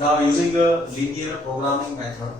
Now, using a linear programming method,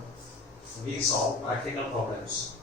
we solve practical problems.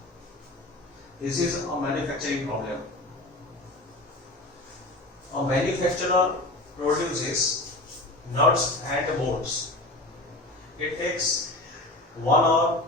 This is a manufacturing problem. A manufacturer produces nuts and bolts. It takes 1 hour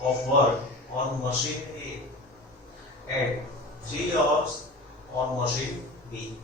of work on machine A and 3 hours on machine B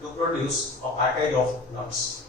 to produce a package of nuts.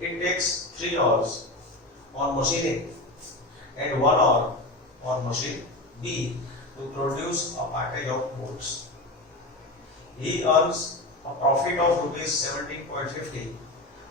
It takes 3 hours on machine A and 1 hour on machine B to produce a package of bolts. He earns a profit of rupees 17.50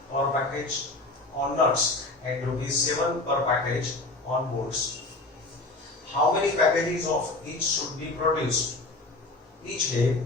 per package on nuts and rupees 7 per package on bolts. How many packages of each should be produced each day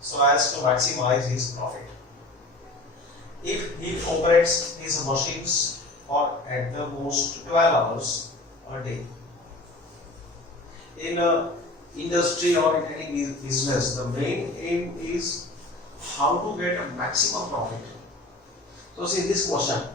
so as to maximize his profit? If he operates his machines for at the most 12 hours a day. In a industry or in any business, the main aim is how to get a maximum profit. So see this question.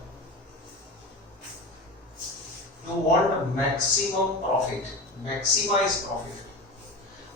You want maximum profit, maximize profit.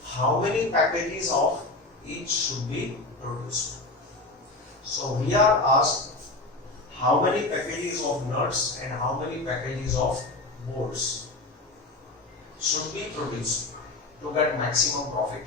How many packages of each should be produced? So we are asked how many packages of nuts and how many packages of bolts should be produced to get maximum profit.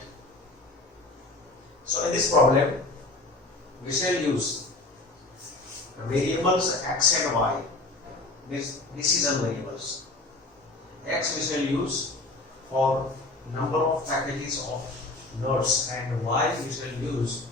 So in this problem, we shall use variables x and y, these decision variables. X we shall use for number of packages of nuts and y we shall use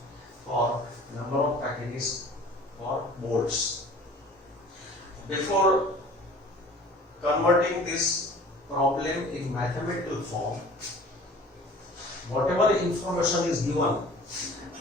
for number of packages for bolts. Before converting this problem in mathematical form, whatever information is given,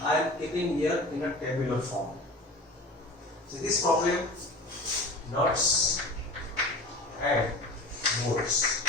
I am keeping here in a tabular form. So this problem, nuts and bolts.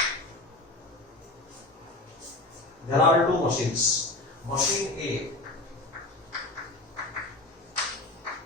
There are two machines. Machine A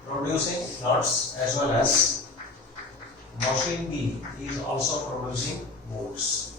producing nuts as well as machine B is also producing bolts.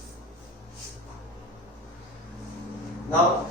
Now,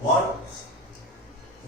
one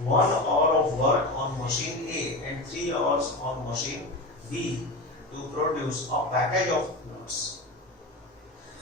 hour of work on machine A and 3 hours on machine B to produce a package of nuts.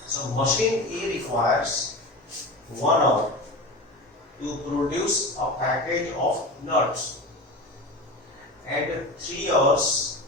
So machine A requires 1 hour to produce a package of nuts and 3 hours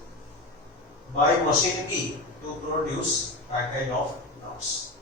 by machine B to produce package of nuts.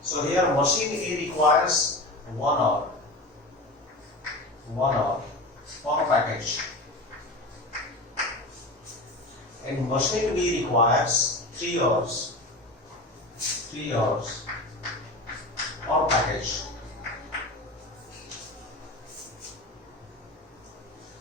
So here machine A requires 1 hour for package, and machine B requires 3 hours for package.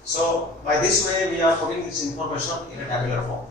So by this way we are putting this information in a tabular form.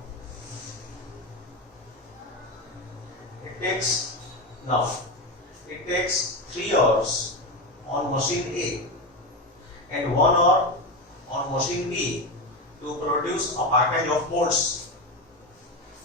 It takes 3 hours on machine A and 1 hour on machine B to produce a package of bolts.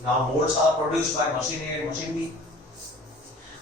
Now bolts are produced by machine A and machine B.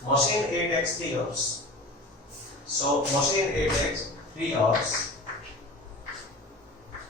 Machine A takes 3 hours. So machine A takes 3 hours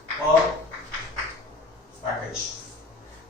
per package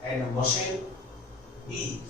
and machine B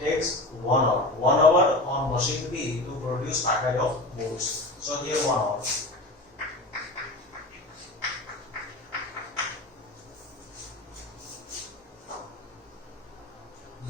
takes 1 hour. 1 hour on machine B to produce package of bolts. So here 1 hour.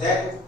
Then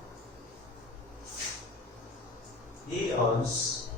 he earns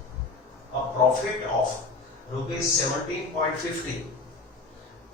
a profit of rupees 17.50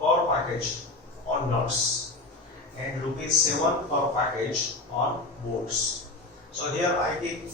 per package on nuts and rupees 7 per package on bolts. So here I take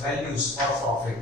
values for profit.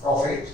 Profit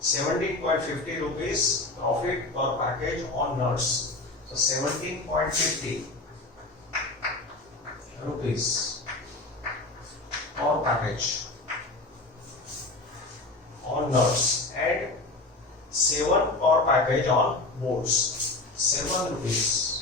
17.50 rupees profit per package on nuts. So 17.50 rupees per package on nuts and 7 per package on bolts. 7 rupees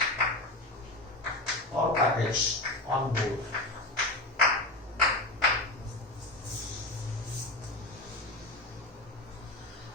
per package on board.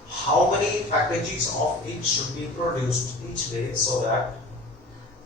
How many packages of each should be produced each day so that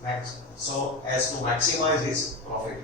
as to maximize his profit?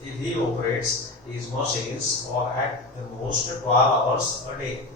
If he operates his machines for at the most 12 hours a day.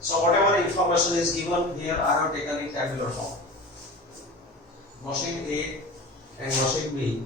So whatever information is given here, I have taken in tabular form. Machine A and machine B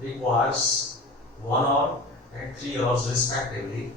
requires 1 hour and 3 hours respectively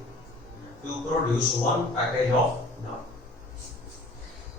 to produce one package of nut.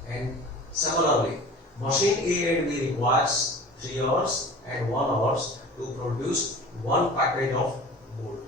And similarly, machine A and B requires 3 hours and 1 hour to produce one package of bolt.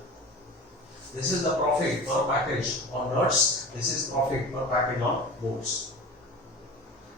This is the profit per package on nuts. This is profit per package on bolts.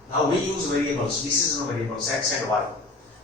Now we use variables. This is no variables, x and y.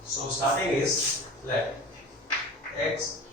So starting is, let x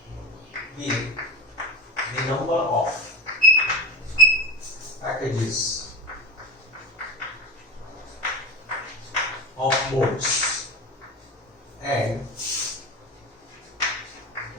be the number of packages of bolts and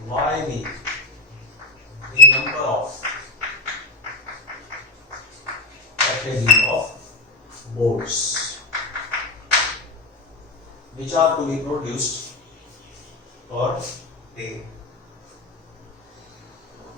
y be the number of packages of bolts which are to be produced per day.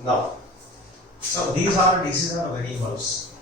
Now, so these are variables.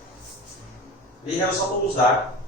We have supposed that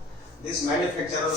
this manufacturer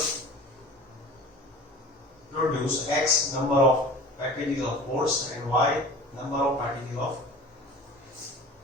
produce X number of packages of bolts and Y number of packages of,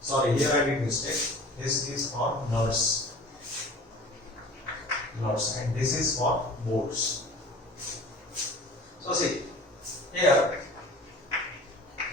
sorry, here I did mistake. This is for nuts and this is for bolts. So see, here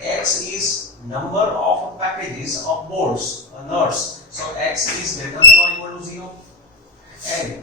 X is number of packages of bolts or nuts. So X is greater than or equal to 0 and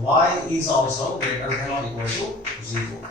Y is also greater than or equal to 0.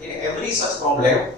In every such problem,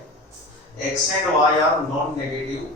X and Y are non-negative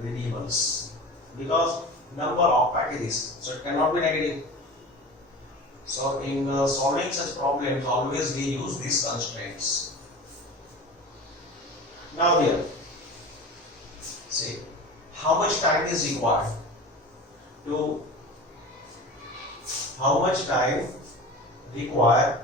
variables because number of packages, so it cannot be negative. So in solving such problems, always we use these constraints. Now here, see how much time is required to, how much time required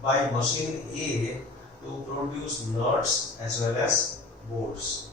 by machine A to produce nuts as well as bolts.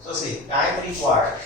So see, time requires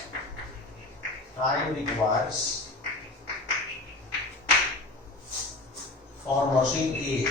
for machine A,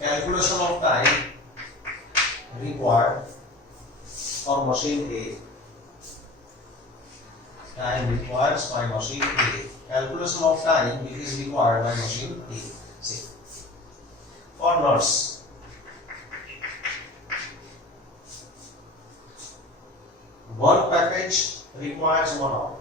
calculation of time required for machine A, time requires by machine A, calculation of time which is required by machine A. See, for nuts, one package requires 1 hour.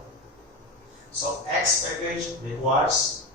So X package requires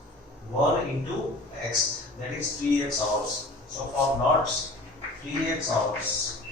1 into X, that is 3x hours. So for nuts, 3x hours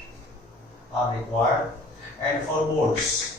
are required, and for bolts,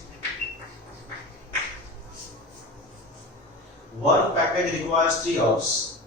one package requires 3 hours.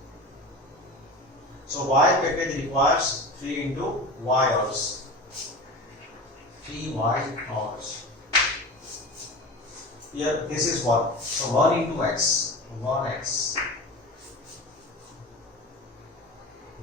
So Y package requires 3 into Y hours, 3Y hours. Here this is 1. So 1 into X, 1X.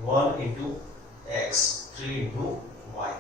1 into X, 3 into Y.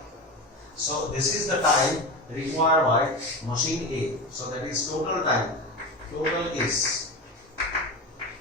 So this is the time required by machine A. So that is total time. Total is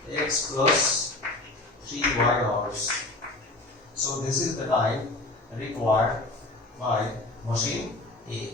X plus 3Y hours. So this is the time required by machine A.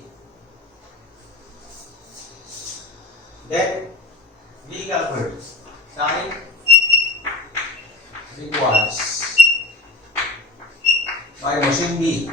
Then we calculate time requires by machine B.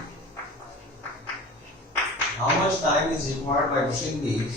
How much time is required by machine B?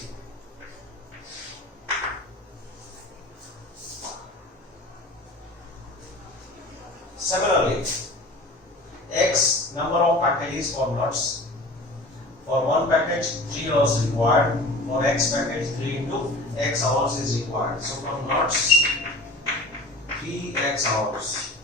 Similarly, X number of packages for nuts. For one package, 3 hours required. For X package, 3 into X hours is required. So for nuts, Px hours,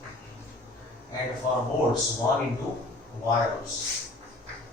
and for modes 1 into y hours.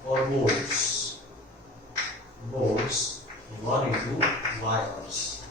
For modes 1 into y hours.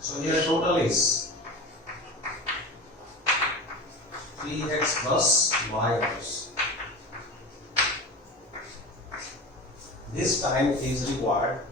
So here total is 3x plus y hours. This time is required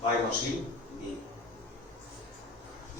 by machine B.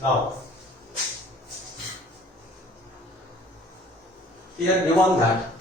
Now, here given that,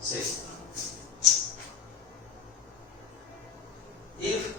say, if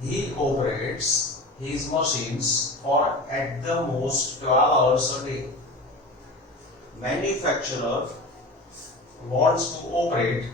he operates his machines for at the most 12 hours a day, manufacturer wants to operate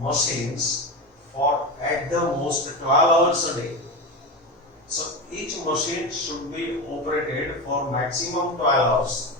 machines for at the most 12 hours a day. So each machine should be operated for maximum 12 hours.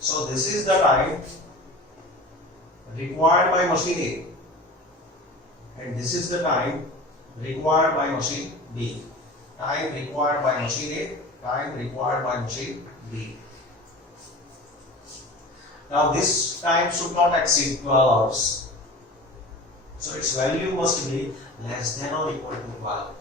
So this is the time required by machine A, and this is the time required by machine B. Time required by machine A, time required by machine B. Now this time should not exceed 12 hours. So its value must be less than or equal to 12.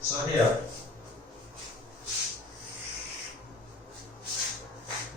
So here,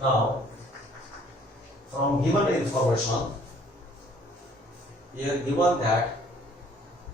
now from given information, here given that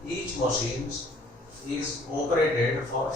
each machine is operated for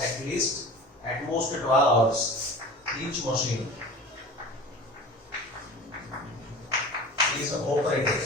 at most 12 hours. Each machine is operated.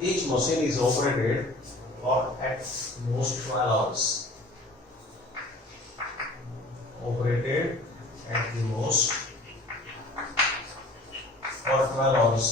Each machine is operated for at most 12 hours. Operated at the most for 12 hours.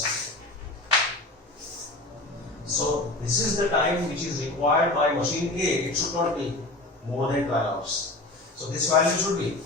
So this is the time which is required by machine A. It should not be more than 12 hours. So this value should be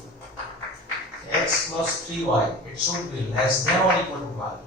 x plus 3y. It should be less than or equal to 12.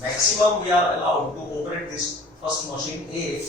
Maximum we are allowed to operate this first machine A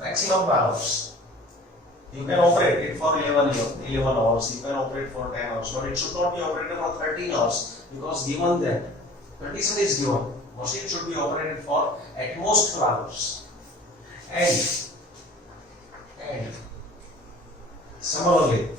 maximum 12 hours. You can operate it for 11 hours, you can operate for 10 hours, but it should not be operated for 13 hours because given that condition is given, machine should be operated for at most 12 hours. And similarly,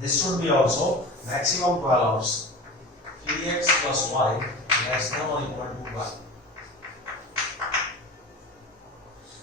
this should be also maximum 12 hours. 3x plus y less than or equal to 12.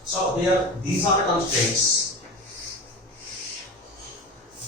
So here these are the constraints.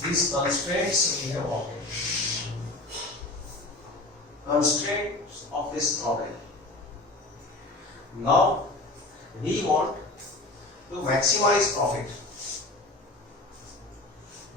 These constraints we have obtained. Constraints of this problem. Now we want to maximize profit.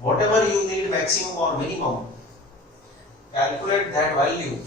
Whatever you need maximum or minimum, calculate that value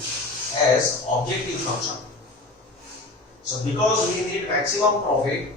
as objective function. So because we need maximum profit,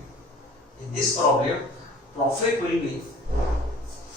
in this problem, profit will be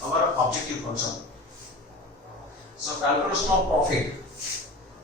our objective function. So calculation of profit.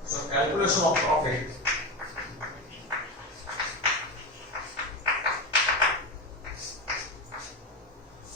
So calculation of profit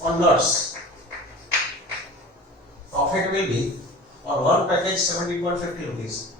on nuts. Profit will be for one package 17.50 rupees.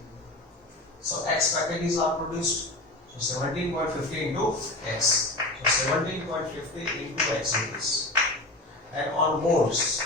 So X packages are produced. So 17.50 into X. So 17.50 into X rupees. And on boards,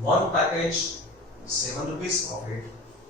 one package 7 rupees profit.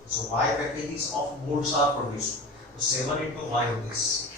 So Y packages of boards are produced. So 7 into Y rupees.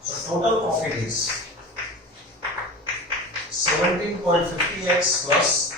So total profit is 17.50x plus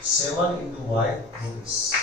7 into Y rupees.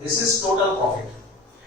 This is total profit,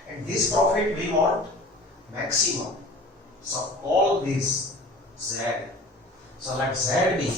and this profit we want maximum. So call this Z. So let Z be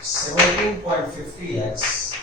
17.50x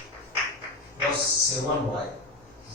plus 7y.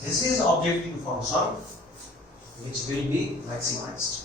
This is objective function which will be maximized.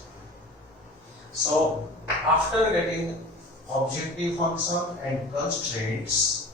So after getting objective function and constraints,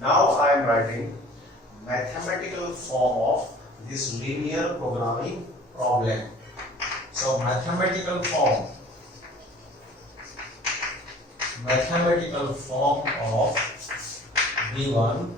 now I am writing mathematical form of this linear programming problem. So mathematical form mathematical form of given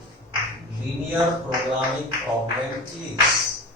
linear programming problem is.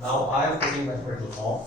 Now I am putting mathematical form.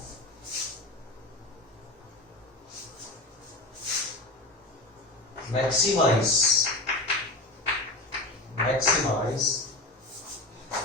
Maximize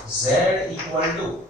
z equal to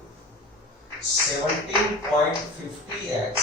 17.50x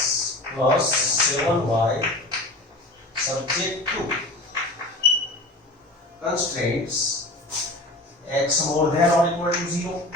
plus 7y subject to constraints x more than or equal to 0,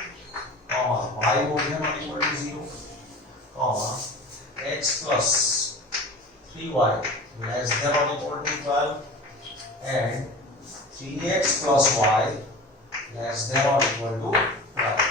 comma y more than or equal to 0, comma x plus 3y less than or equal to 12 and 3x plus y less than or equal to 12.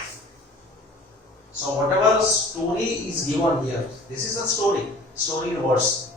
So whatever story is given here, this is a story in words.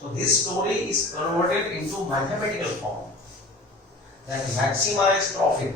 So this story is converted into mathematical form. Then maximize profit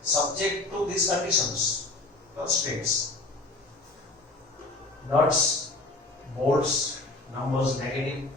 subject to these conditions, constraints. Nuts, bolts, numbers negative.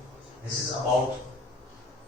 This is about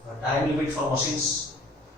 the time limit for machines.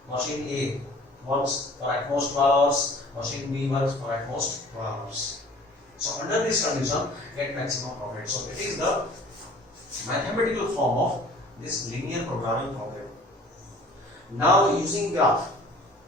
Machine A works for at most 12 hours, machine B works for at most 12 hours. So under this condition, get maximum profit. So it is the mathematical form of this linear programming problem. Now using graph,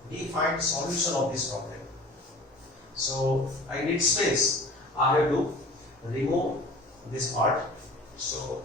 we find solution of this problem. So I need space. I have to remove this part. So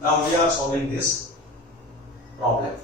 now we are solving this problem.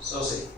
So see,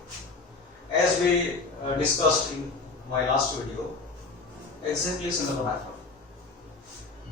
as we discussed in my last video, exactly similar method.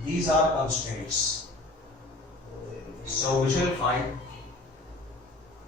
These are constraints. So we shall find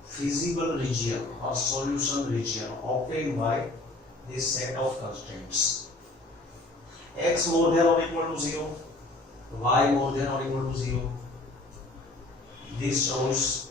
feasible region or solution region obtained by this set of constraints. X more than or equal to 0, y more than or equal to 0. This shows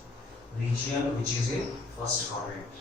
region which is in first quadrant.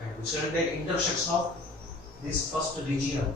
And we shall take intersection of this first region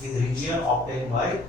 with region obtained by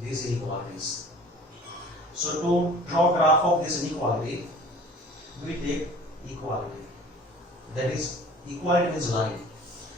these inequalities. So to draw graph of this inequality, we take equality. That is, equality means line.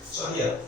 So here,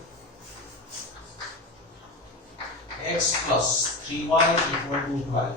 x plus 3y equal to 12.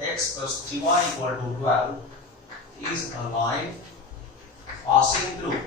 X plus 3y equal to 12 is a line passing through.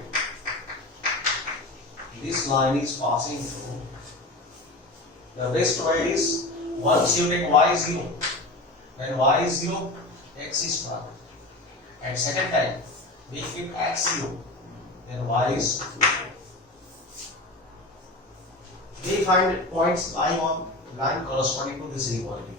This line is passing through. The best way is once you take y 0, when y is 0, x is 12. And second time, we keep x 0, then y is 2. We find points lying on line corresponding to this inequality.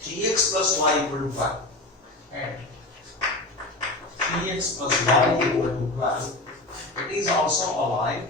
3x plus y equal to 12 and 3x plus y equal to 12. It is also a line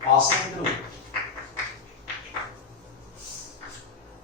passing through.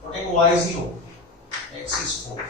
Putting y 0, x is 4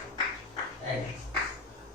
and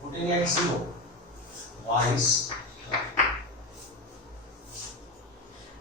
putting x 0, y is 12.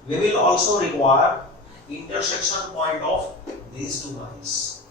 We will also require intersection point of these two lines.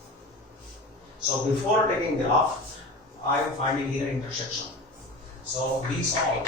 So before taking graph, I am finding here intersection. So we solve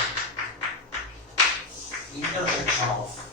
intersection of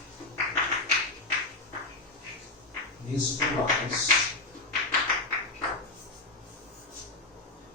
these two lines.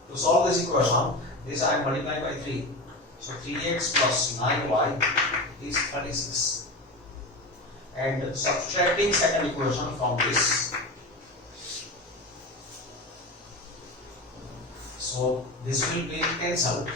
To solve this equation, this I am multiplying by 3. So 3x plus 9y is 36. And subtracting second equation from this. So this will be cancelled.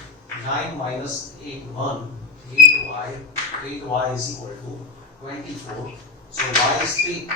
9 minus 8, 1, 8y. 8y is equal to 24. So y is 3.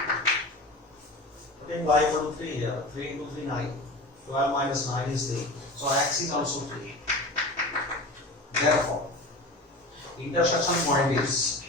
Putting y equal to 3 here. 3 into 3, 9. 12 minus 9 is 3. So x is also 3. Therefore, intersection point is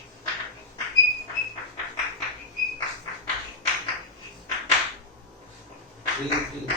3, 3.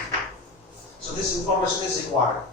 So this information is required.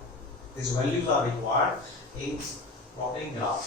These values are required in plotting graph.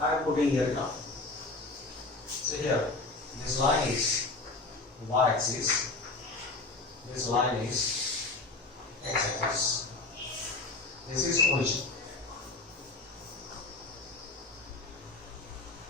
I am putting here now. So here, this line is y-axis, this line is x-axis. This is origin.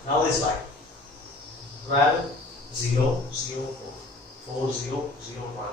Now this line 12, 0, 0, 4, 4, 0, 0, 1.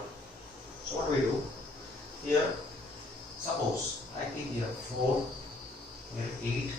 So what do we do? Here, suppose I keep here 4, here 8,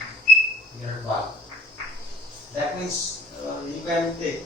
here 12. That means you can take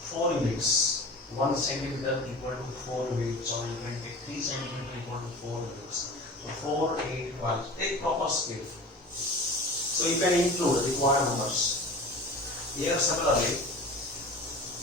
4 units. 1 centimeter equal to 4 units, or you can take 3 centimeter equal to 4 units. So 4, 8, 12. Take proper scale. So you can include required numbers. Here similarly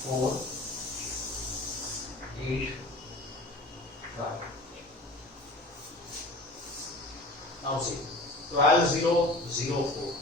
4, 8, 12. Now see 12, 0, 0, 4.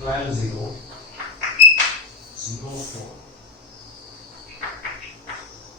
12, 0, 0, 4.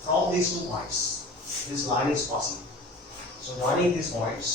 From these 2 points, this line is passing. So joining these points,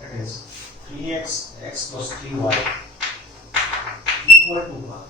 that is 3x x plus 3y equal to 1.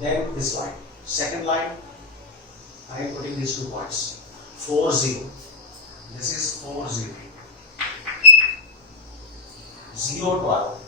Then this line, second line, I am putting these 2 points. 4, 0. This is 4, 0. 0, 12.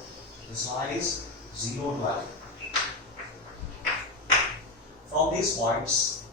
This line is 0, 12. From these points,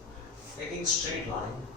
taking straight line,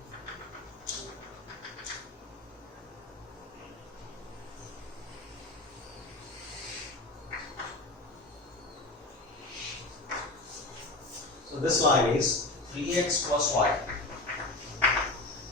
so this line is 3x plus y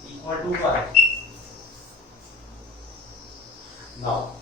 equal to 5. Now,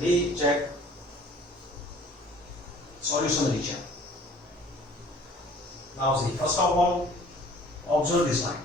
we check solution region. Now see, first of all, observe this line.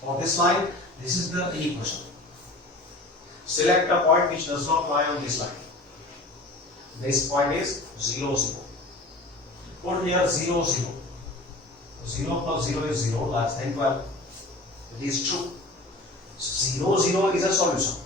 For this line, this is the equation. Select a point which does not lie on this line. This point is 0, 0. Put here 0, 0. 0 plus 0 is 0, less than 12. It is true. 0, 0 is a solution.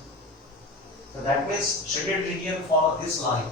So that means shaded region for this line,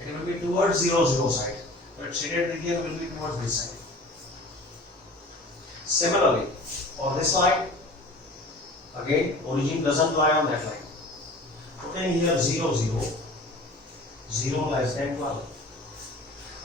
it will be towards 0, 0 side, but shaded region will be towards this side. Similarly, for this line, again origin doesn't lie on that line. Put in here 0, 0, 0 less than 12.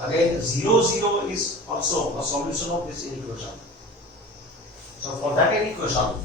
Again 0, 0 is also a solution of this inequation. So for that inequation,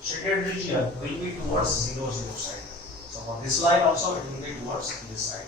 shaded region will be towards 0, 0 side. So for this line also it will be towards this side.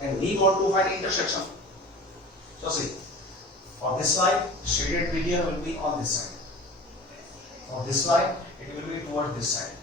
And we want to find intersection. So see, for this line, shaded region will be on this side. For this line, it will be towards this side.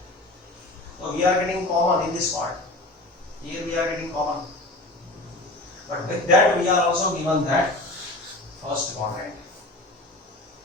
So we are getting common in this part. Here we are getting common. But with that we are also given that first quadrant.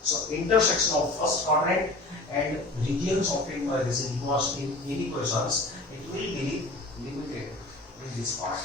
So intersection of first quadrant and regions obtained by this inequations, it will be limited in this part.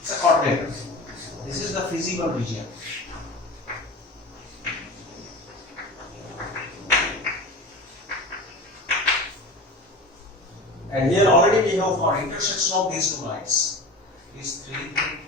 It's a quadrant. This is the feasible region. And here already we have for intersection of these 2 lines is 3, 3.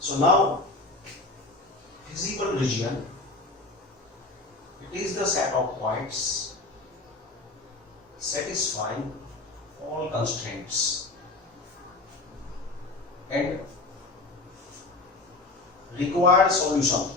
So now feasible region, it is the set of points satisfying all constraints and required solution,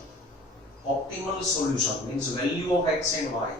optimal solution means value of x and y.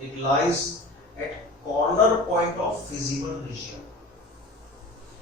It lies at corner point of feasible region.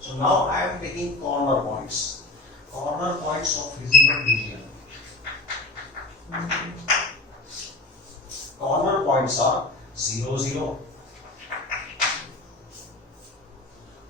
So now I am taking corner points of feasible region. Corner points are 0, 0,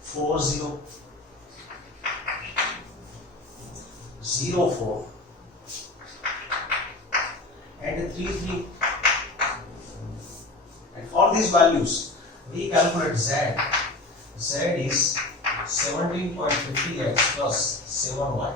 4, 0, 0, 4 and 3, 3. And for these values, we calculate z. Z is 17.50x plus 7y.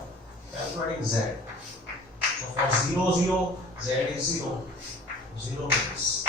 Calculating z. So for 0, 0, z is 0. 0 is.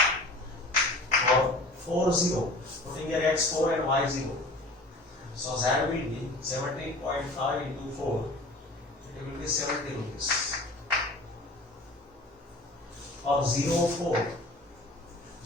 For 4, 0, putting here x 4 and y 0. So z will be 17.5 into 4. It will be 70 rupees. Or 0, 4.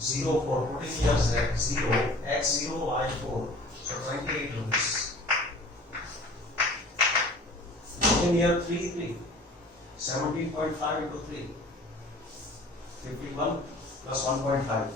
0, 4, putting here z 0, x 0, y 4. So 28 rupees. Putting here 3, 3. 17.5 into 3. 51 plus 1.5.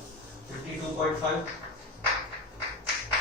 52.5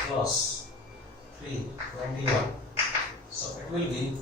plus 3, 21. So it will be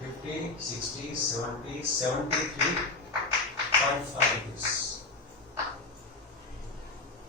50, 60, 70, 73.5 rupees.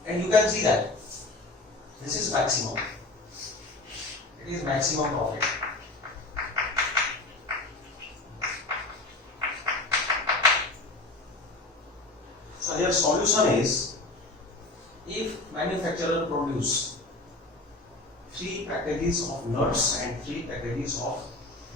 And you can see that this is maximum. It is maximum profit. So here solution is, if manufacturer produce 3 packages of nuts and 3 packages of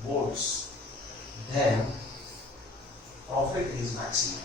bolts, then profit is maximum.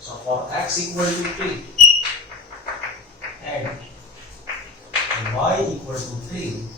So for x equal to 3 and y equal to 3,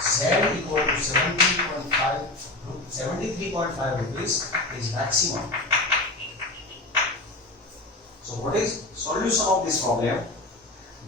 z equal to 73.5 rupees is maximum. So what is solution of this problem?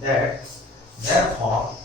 That therefore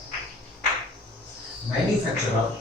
manufacturer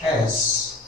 has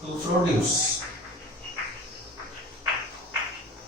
to produce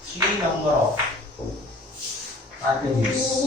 3 number of packages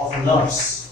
of nuts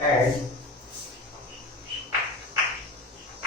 and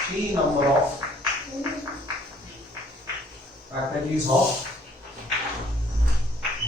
3 number of packages of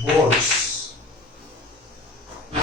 bolts to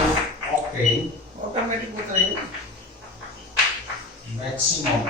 obtain automatic maximum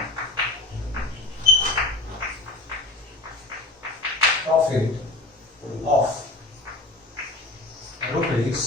profit of rupees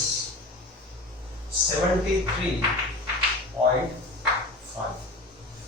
73.5.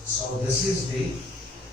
So this is the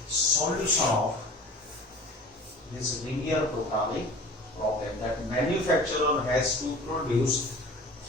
solution of this linear programming problem, that manufacturer has to produce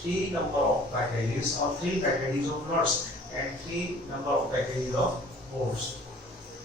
3 number of packages or 3 packages of nuts and 3 number of packages of bolts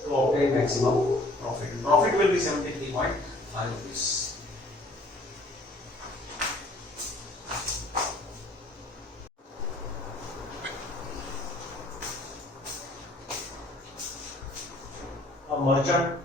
to obtain maximum profit. Profit will be 73.5 rupees. A merchant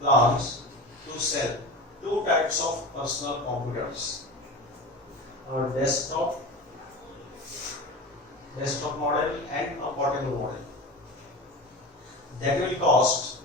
plans to sell 2 types of personal computers, a desktop model and a portable model, that will cost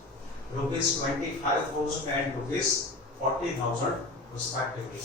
rupees 25,000 and rupees 40,000 respectively.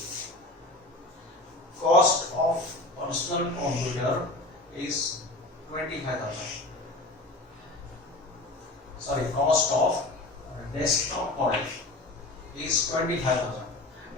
Cost of personal computer is 25,000. Cost of desktop model is 25,000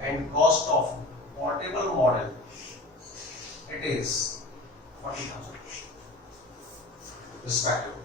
and cost of portable model, it is 40,000 respectively.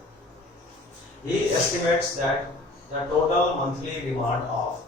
He estimates that the total monthly demand of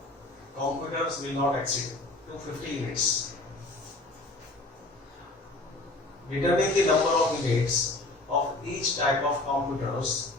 computers will not exceed 250 units. Determine the number of units of each type of computers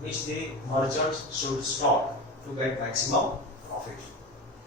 which the merchant should stock to get maximum profit.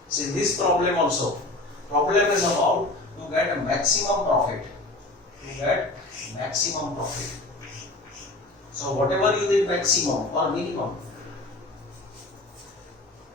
See, this problem also, problem is about to get a maximum profit. So whatever you need maximum or minimum,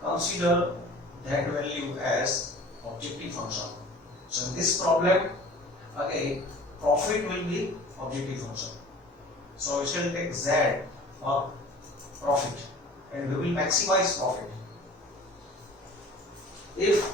consider that value as objective function. So in this problem, again, profit will be objective function. So we shall take Z or profit and we will maximize profit. If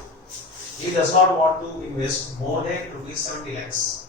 he does not want to invest more than rupees 70 lakhs,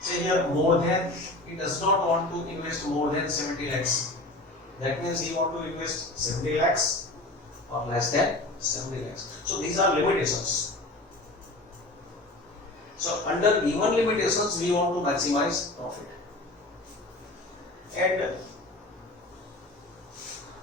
say here more than, he does not want to invest more than 70 lakhs. That means he want to invest 70 lakhs or less than 70 lakhs. So these are limitations. So So under given limitations, we want to maximize profit. And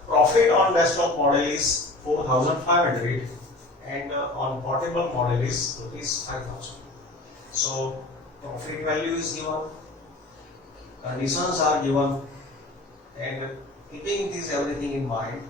profit on desktop model is 4,500 and on portable model is rupees 5,000. So profit value is given, conditions are given, and keeping this everything in mind,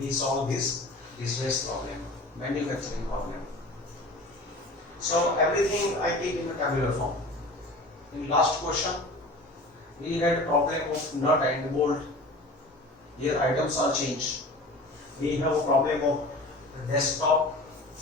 we solve this business problem, manufacturing problem. So everything I keep in a tabular form. In last question, we had a problem of nut and bolt. Here items are changed. We have a problem of desktop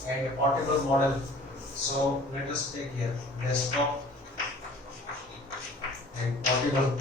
and portable model. So let us take here desktop and portable.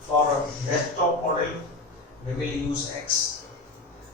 For desktop model, we will use X.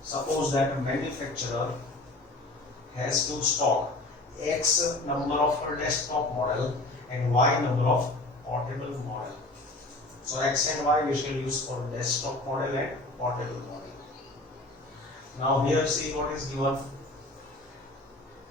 Suppose that a manufacturer has to stock X number of desktop model and Y number of portable model. So X and Y we shall use for desktop model and portable model. Now here see what is given.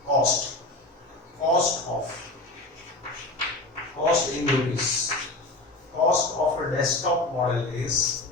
Cost in rupees. Cost of a desktop model is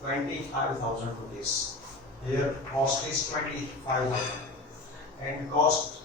25,000 rupees. Here cost is 25,000 and cost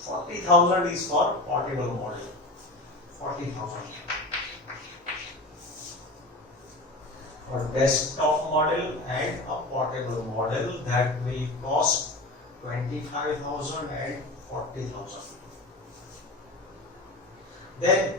40,000 is for portable model. 40,000 for desktop model and a portable model, that will cost 25,000 and 40,000. Then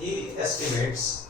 he estimates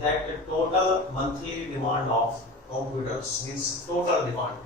that the total monthly demand of computers, means total demand,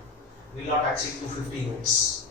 will not exceed 250 units.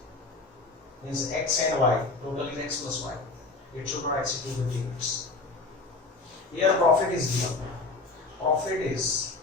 Means X and Y, total is X plus Y. It should not exceed 250 units. Here profit is given. Profit is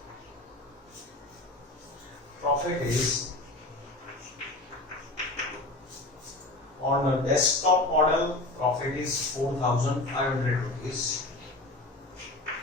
on a desktop model, profit is 4,500 rupees.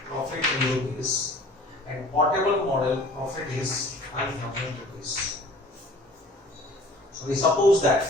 Profit in rupees, and portable model profit is 5,000 rupees. So we suppose that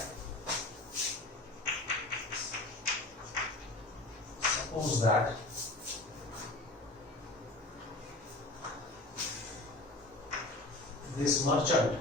this merchant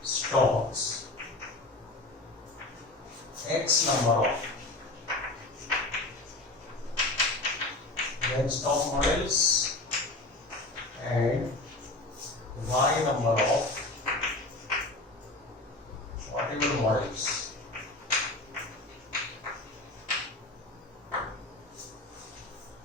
stocks X number of desktop models and Y number of portable models.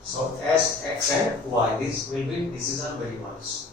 So as X and Y, this will be decision variables.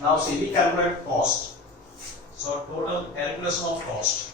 Now see, we calculate cost. So total calculation of cost.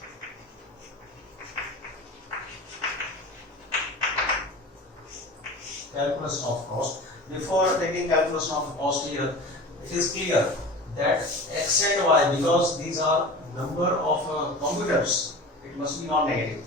Calculation of cost. Before taking calculation of cost here, it is clear that X and Y, because these are number of computers, it must be non-negative.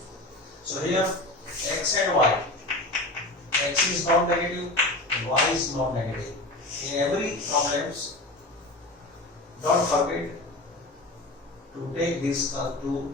So here X and Y, X is not negative, Y is not negative. In every problems, don't forget to take these two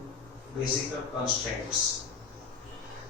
basic constraints.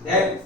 Then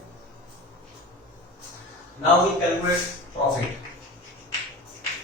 now we calculate profit.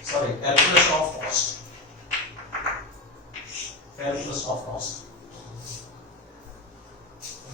Calculation of cost. Calculation of cost.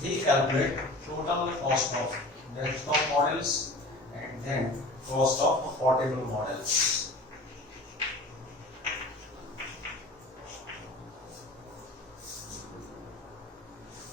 We calculate total cost of desktop models and then cost of portable models.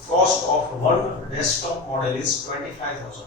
Cost of one desktop model is 25,000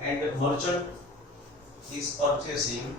and the merchant is purchasing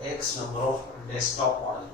X number of desktop model.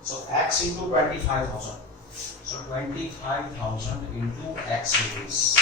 So X into 25,000. So 25,000 into X rupees.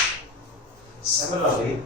Similarly,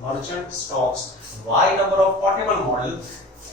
merchant stocks Y number of portable model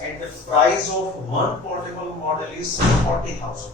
and the price of one portable model is 40,000.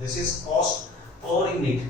This is cost per unit.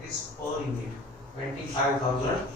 It is per unit. 25,000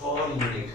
per unit.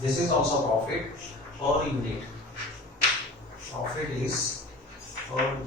This is also profit per unit. Profit is per unit.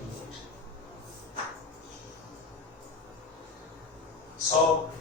So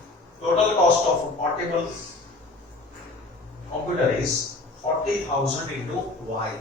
total cost of a portable computer is 40,000 into Y.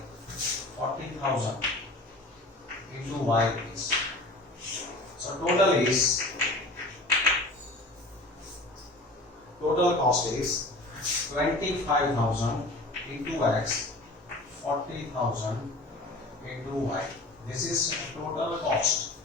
40,000 into Y is. So total cost is 25,000 into X, 40,000 into Y. This is total cost.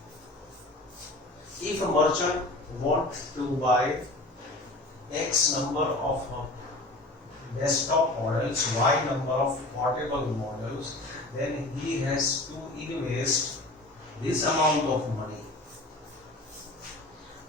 If a merchant wants to buy X number of desktop models, Y number of portable models, then he has to invest this amount of money.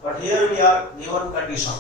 But here we are given condition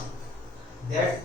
that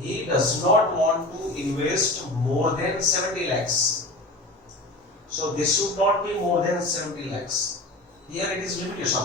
he does not want to invest more than 70 lakhs. So this should not be more than 70 lakhs. Here it is limitation.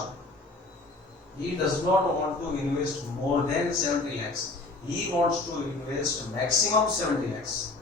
He does not want to invest more than 70 lakhs. He wants to invest maximum 70 lakhs.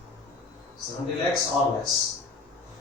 70 lakhs or less.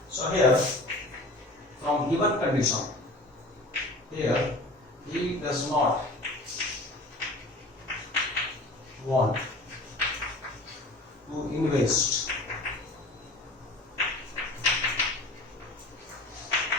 So here, from given condition, here he does not want to invest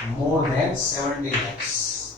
more than 70 lakhs.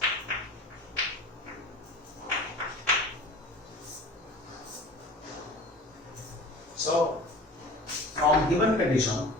So, from given condition,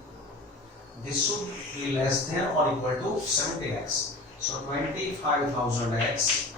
this should be less than or equal to 70 lakhs. So, 25,000 X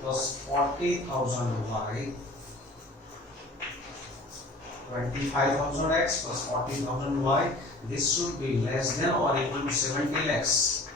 plus 40,000 Y. 25,000 X plus 40,000 Y. This should be less than or equal to 70 lakhs.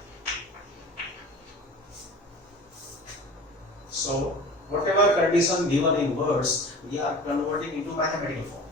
So, whatever condition given in words, we are converting into mathematical form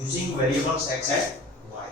using variables X and Y.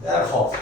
Therefore,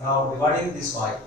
now dividing this by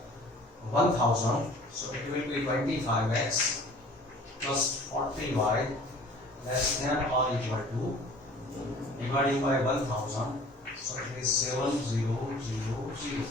1000, so it will be 25x plus 40y less than or equal to, dividing by 1000, so it is 7000.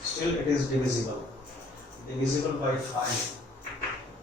Still it is divisible by 5.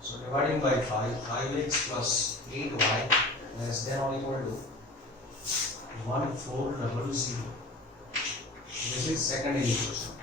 So dividing by 5, 5x plus 8y less than or equal to 1400. This is second equation.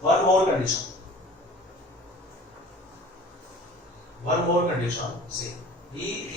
One more condition. See, he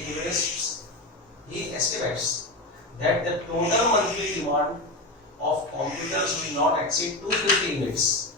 estimates that the total monthly demand of computers will not exceed 250 units.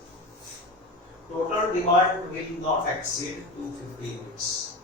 Total demand will not exceed 250 units.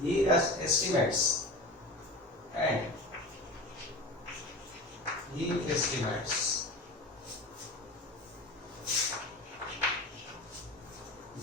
He estimates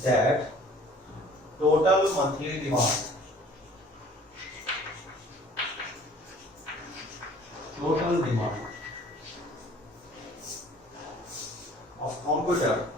that total monthly demand of computer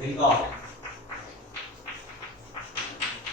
will not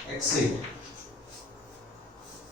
exceed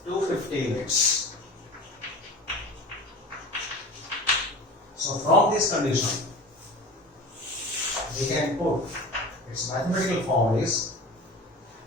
250 units. So from this condition, we can put its mathematical form is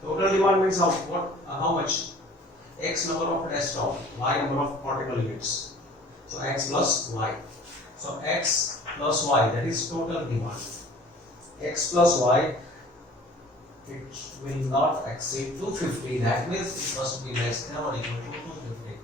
total demand means how much? X number of desktop, Y number of portable units. So X plus Y. So X plus Y, that is total demand. X plus Y, it will not exceed 250. That means it must be less than or equal to 250.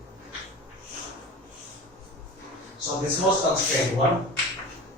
So this was constraint 1,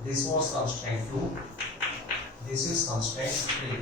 this was constraint 2, this is constraint 3.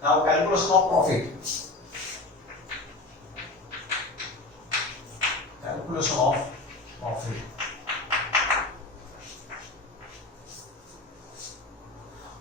Now calculation of profit. Calculation of profit.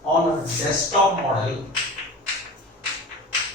On a desktop model,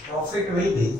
profit will be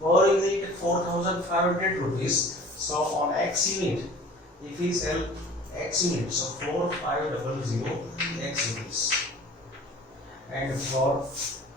per unit 4,500 rupees. So on X unit, if we sell X unit, so 4500 X units. And for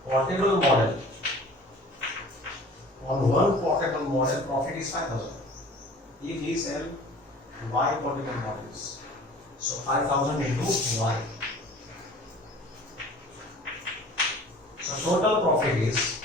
portable model, on one portable model, profit is 5,000. If he sell Y portable models, so 5,000 into Y. So total profit is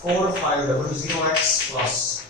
4500x plus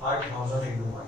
5,000 into Y.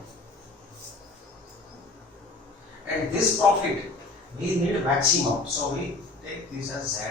And this profit we need maximum, so we take this as Z.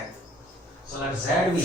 So let Z be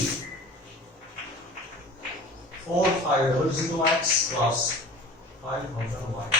4500x plus 5,000 Y.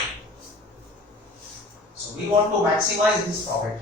So we want to maximize this profit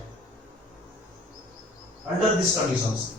under these conditions.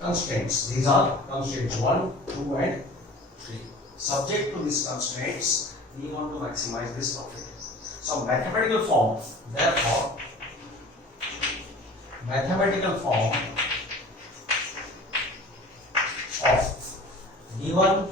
Constraints. These are constraints 1, 2 and 3. Subject to these constraints, we want to maximize this profit. So mathematical form, therefore, mathematical form of given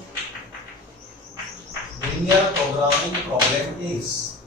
linear programming problem is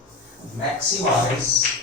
maximize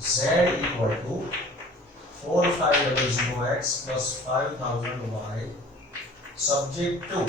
Z equal to 4500x plus 5,000y subject to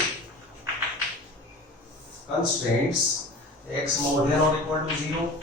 constraints x more than or equal to 0,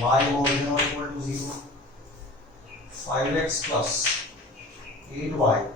y more than or equal to 0, 5x plus 8y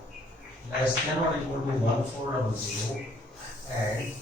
less than or equal to 1400, and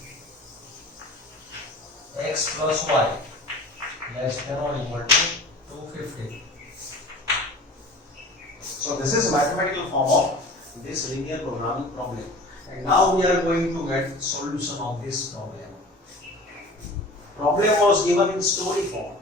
x plus y less than or equal to 250. So this is mathematical form of this linear programming problem. And now we are going to get solution of this problem. Problem was given in story form.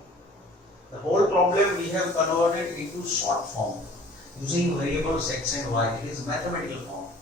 The whole problem we have converted into short form using variables x and y. It is mathematical form.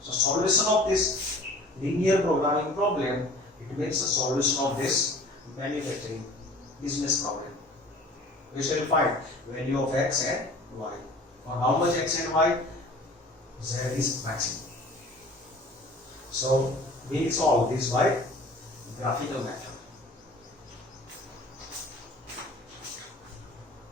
So solution of this linear programming problem, it means the solution of this manufacturing business problem. We shall find value of x and y. For how much x and y? Z is maximum. So we solve this by graphical method.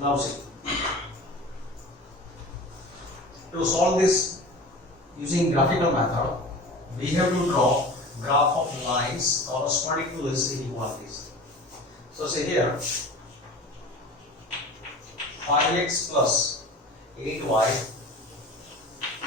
Now see, to solve this using graphical method, we have to draw graph of lines corresponding to these inequalities. So say here 5x plus 8y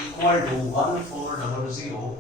equal to 1400.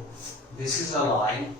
This is a line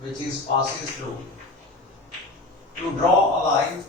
which is passes through. To draw a line,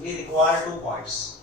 we require 2 points.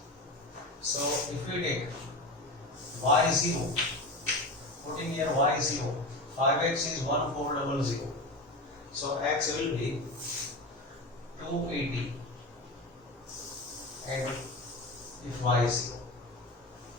So if we take y0, putting here y0, 5x is 1400. So x will be 280. And if y is 0,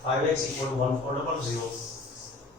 5x equal to 1400,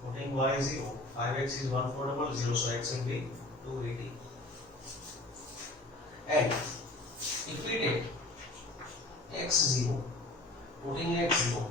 putting y is 0, 5x is 1400, so x will be 280. And if we take x0, putting x0,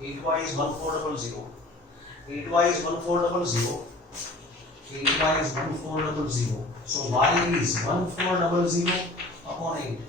8y is 1400, 8y is 1400, 8y is 1400, so y is 1400 upon 8.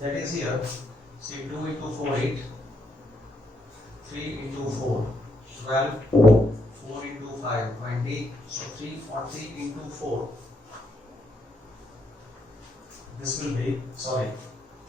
That is here, say 2 into 4, 8, 3 into 4, 12, 4 into 5, 20, so 340 into 4. This will be,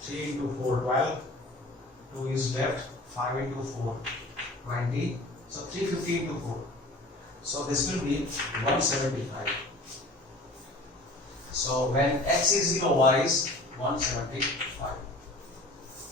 3 into 4, 12, 2 is left, 5 into 4, 20, so 350 into 4. So this will be 175. So when x is 0, y is 175.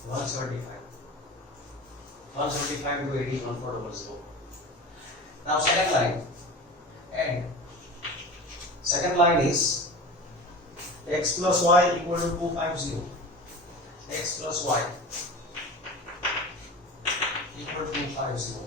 175. 175 into 80 is 1400. Now second line, and second line is x plus y equal to 250. X plus y equal to 250.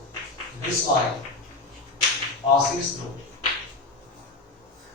This line passes through.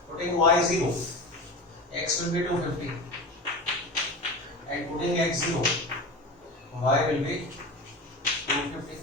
Putting y 0, x will be 250, and putting x 0, y will be 250.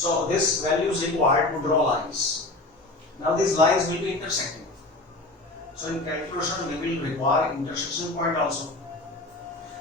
So this value is required to draw lines. Now these lines will be intersecting. So in calculation we will require intersection point also.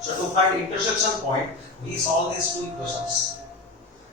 So to find intersection point, we solve these two equations.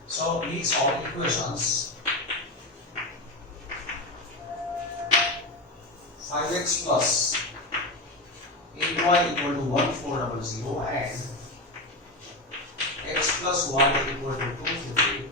So we solve equations 5x plus 8y equal to 1400 and x plus y equal to 250.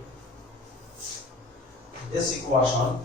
This equation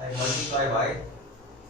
I multiply by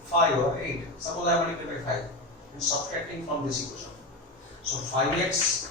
5 or 8. Suppose I multiply by 5 and subtracting from this equation. So 5x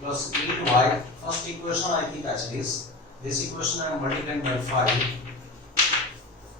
plus 8y, first equation I keep as it is. This equation I am multiplying by 5.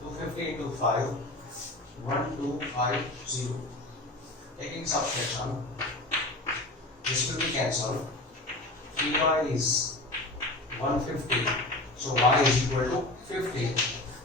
250 into 5, 1250. Taking subtraction, this will be cancelled. 3y is 150. So y is equal to 50.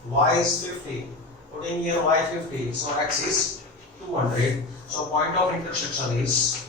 Y is 50. Putting here y 50. So x is 200. So point of intersection is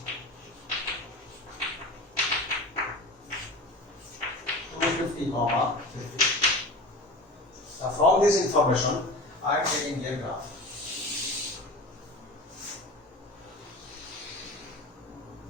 250, 50. Now from this information, I am taking a graph.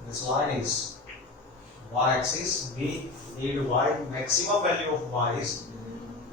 This line is y-axis. We need y. Maximum value of y is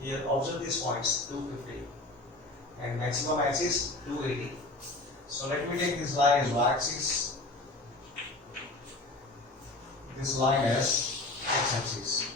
here. Observe these points 250 and maximum axis 280. So let me take this line as y-axis. This line as x-axis.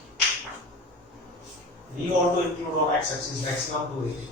We want to include on x-axis maximum 280.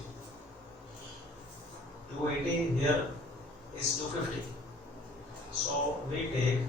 280 here is 250. So we take,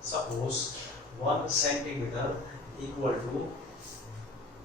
suppose 1 centimeter equal to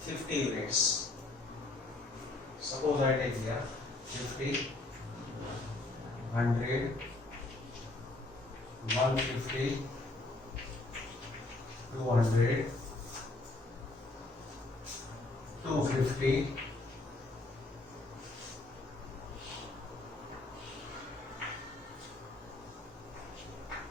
50 units. Suppose I take here 50, 100, 150, 200, 250,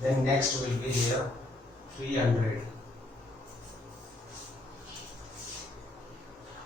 then next will be here 300.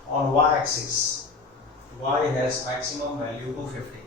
On y-axis, y has maximum value 250.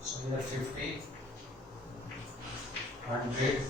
So here 50, 100,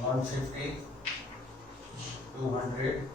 150, 200,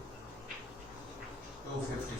250.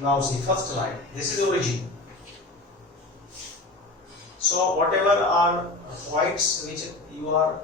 Now see first line. This is origin. So whatever are points which you are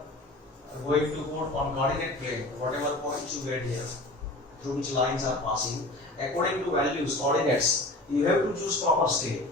going to put on coordinate plane, whatever points you get here, through which lines are passing, according to values, coordinates, you have to choose proper scale.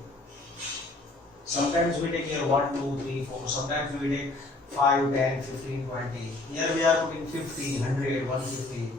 Sometimes we take here 1, 2, 3, 4, sometimes we take 5, 10, 15, 20. Here we are putting 50, 100, 150.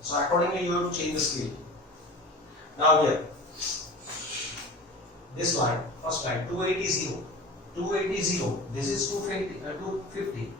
So accordingly you have to change the scale. Now here, this line, first line, 280, 280, this is 250.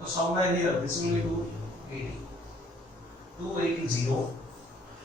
So somewhere here, this will be 280. 280,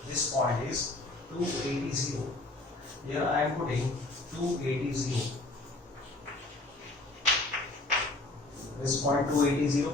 this point is 280. Here I am putting 280. This point 280, 0,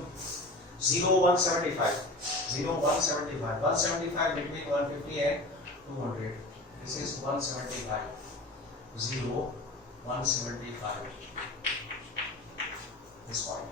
175, 175, 175 between 150 and 200. This is 175, 175. This point.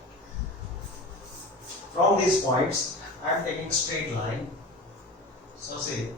From these points, I am taking straight line. So say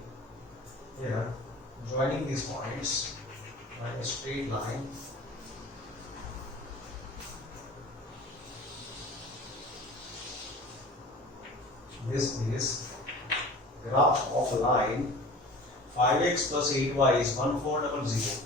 here, joining these points by a straight line. This is graph of a line 5x plus 8y is 1400.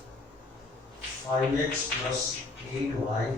5x plus 8y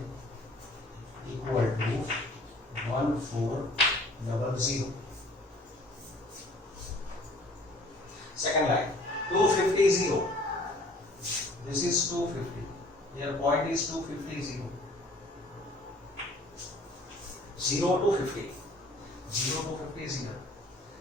equal to 1400. Second line 250. This is 250. Here point is 250. 0 to 50. 0 to 50 is here.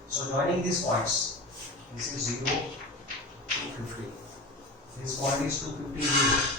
So joining these points, this is 0 to 50. This point is 250.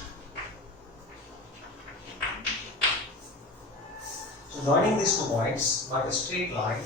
So So joining these 2 points by a straight line,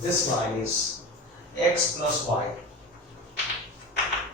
this line is x plus y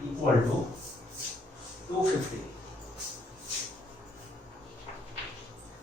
equal to 250.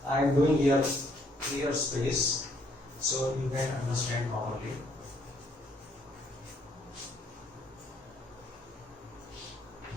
I am doing here clear space so you can understand properly.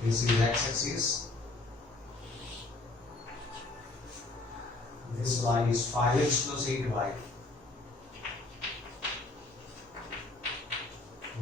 This is x-axis. This line is 5x plus 8y.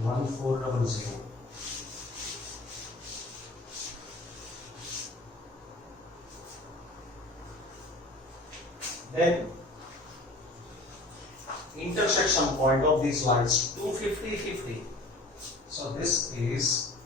1400. Then intersection point of these lines 250, 50. So this is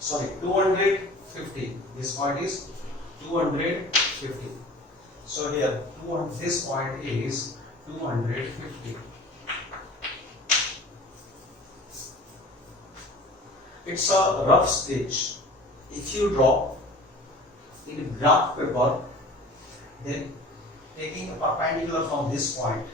sorry 250. This point is 250. So here this point is 250. It's a rough sketch. If you draw in graph paper, then taking a perpendicular from this point,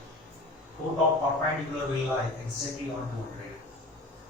foot of perpendicular will lie exactly on 200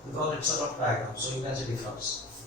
because it's a rough diagram, so you can see difference.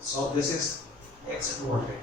So this is x 200,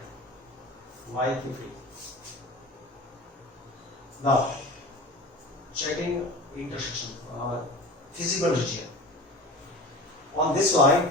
y 50. Now checking intersection, feasible region. On this line,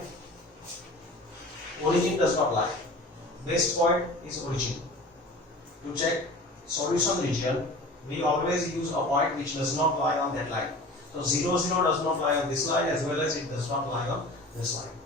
origin does not lie. Base point is origin. To check solution region, we always use a point which does not lie on that line. So 0, 0 does not lie on this line as well as it does not lie on this line.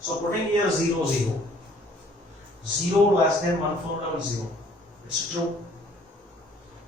So putting here 0, 0, 0 less than 1400. It's true.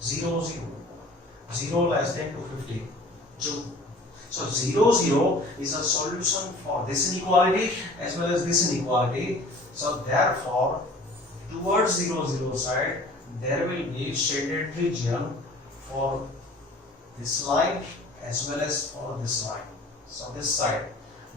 0, 0, 0 less than 250. True. So 0, 0 is a solution for this inequality as well as this inequality. So therefore, towards 0, 0 side, there will be shaded region for this line as well as for this line. So this side,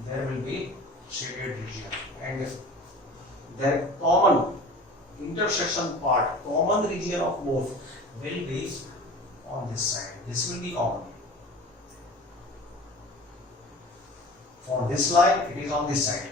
there will be shaded region. And the common intersection part, common region of both will be on this side. This will be common. For this line, it is on this side.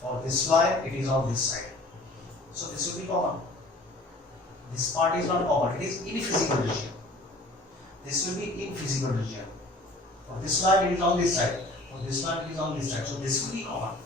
For this line, it is on this side. So this will be common. This part is not common, it is infeasible region. This will be infeasible region. For this line, it is on this side. For this line, it is on this side. So this will be common.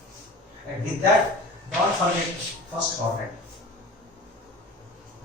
And with that, don't forget first coordinate.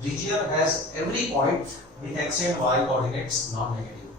Region has every point with x and y coordinates non-negative.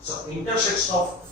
So intersection of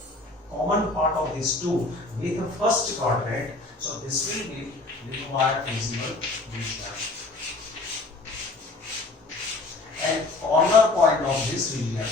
common part of these two with the first coordinate, so this will be required feasible region. And corner point of this region,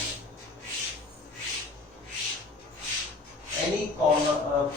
any corner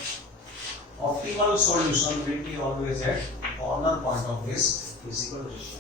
optimal solution will be always at corner point of this feasible region.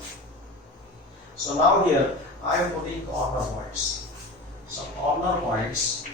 So now here I am putting corner points. So corner points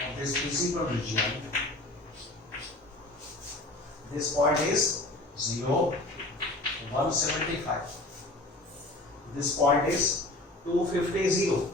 of this feasible region, this point is 0, 175. This point is 250, 0.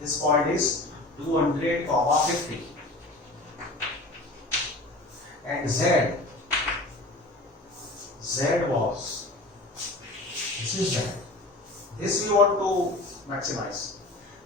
This point is 200, 50. And Z was, this is Z. This we want to maximize.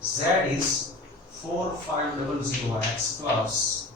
Z is 4500x plus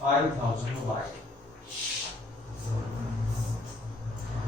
5000y.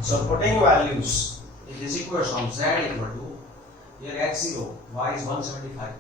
So putting values in this equation, Z equal to, here x0, y is 175.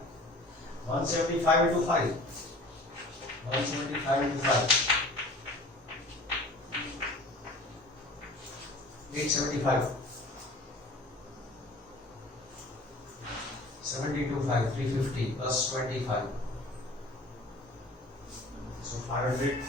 175 into 5. 175 into 5. 875. 72,500, 350 plus 25. So 500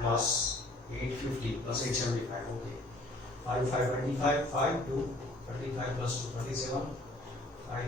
plus 850 plus 875. Okay. 5, 5, 25, 5, 2, 35 plus 2, 37. 5,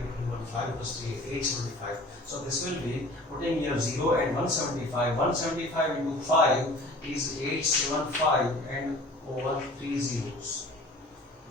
5 plus 3, 875. So this will be putting here 0 and 175. 175 into 5 is 875 and over 3 zeros.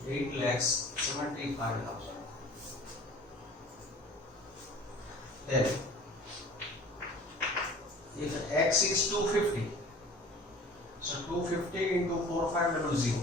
8,75,000. Then, if x is 250, so 250 into 4500.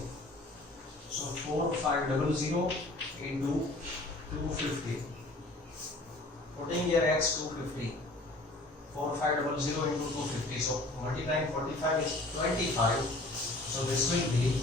So 4500 into 250. Putting here x 250. 4500 into 250. So multiplying 45 is 25. So this will be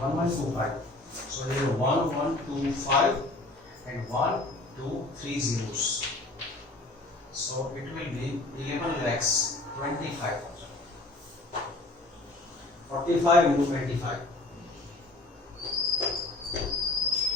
1125. So here 1125 and 1, 2, 3 zeros. So it will be 11 lakhs 25,000. 45 into 25.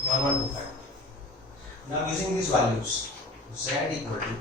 1125. Now using these values, z equal to,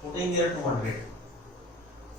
putting here 200.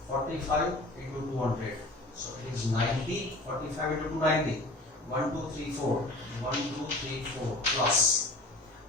45 into 200. So it is 90. 45 into 290. 1, 2, 3, 4. 1, 2, 3, 4 plus.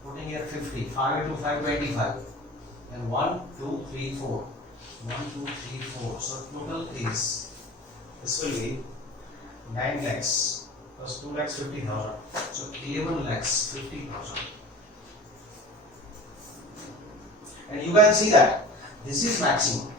Putting here 50. 5 into 5, 25. And 1, 2, 3, 4. 1, 2, 3, 4. So total is, this will be 9 lakhs plus 2 lakhs 50,000. So 11 lakhs 50,000. And you can see that this is maximum.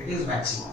It is maximum.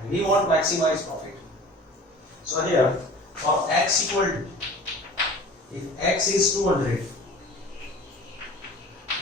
And we want maximize profit. So here for x equal to, if x is 200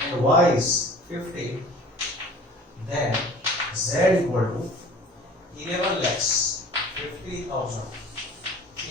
and y is 50, then z equal to 11 lakhs 50,000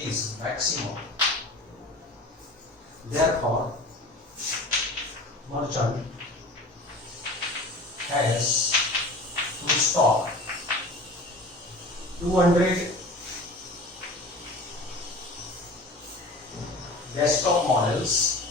is maximum. Therefore, merchant has to stock 200 desktop models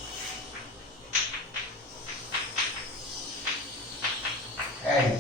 and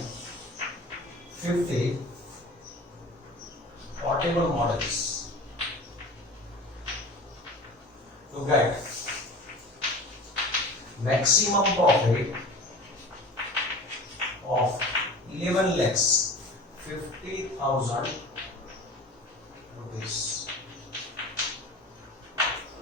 50 portable models to get maximum profit of 11 lakhs 50,000 rupees.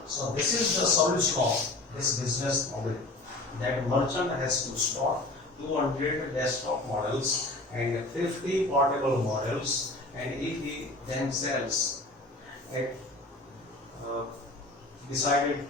So this is the solution of this business model, that merchant has to stock 200 desktop models and 50 portable models, and if he then sells at decided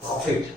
profit,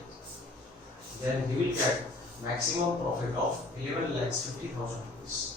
then he will get maximum profit of 11 lakhs 50,000 rupees.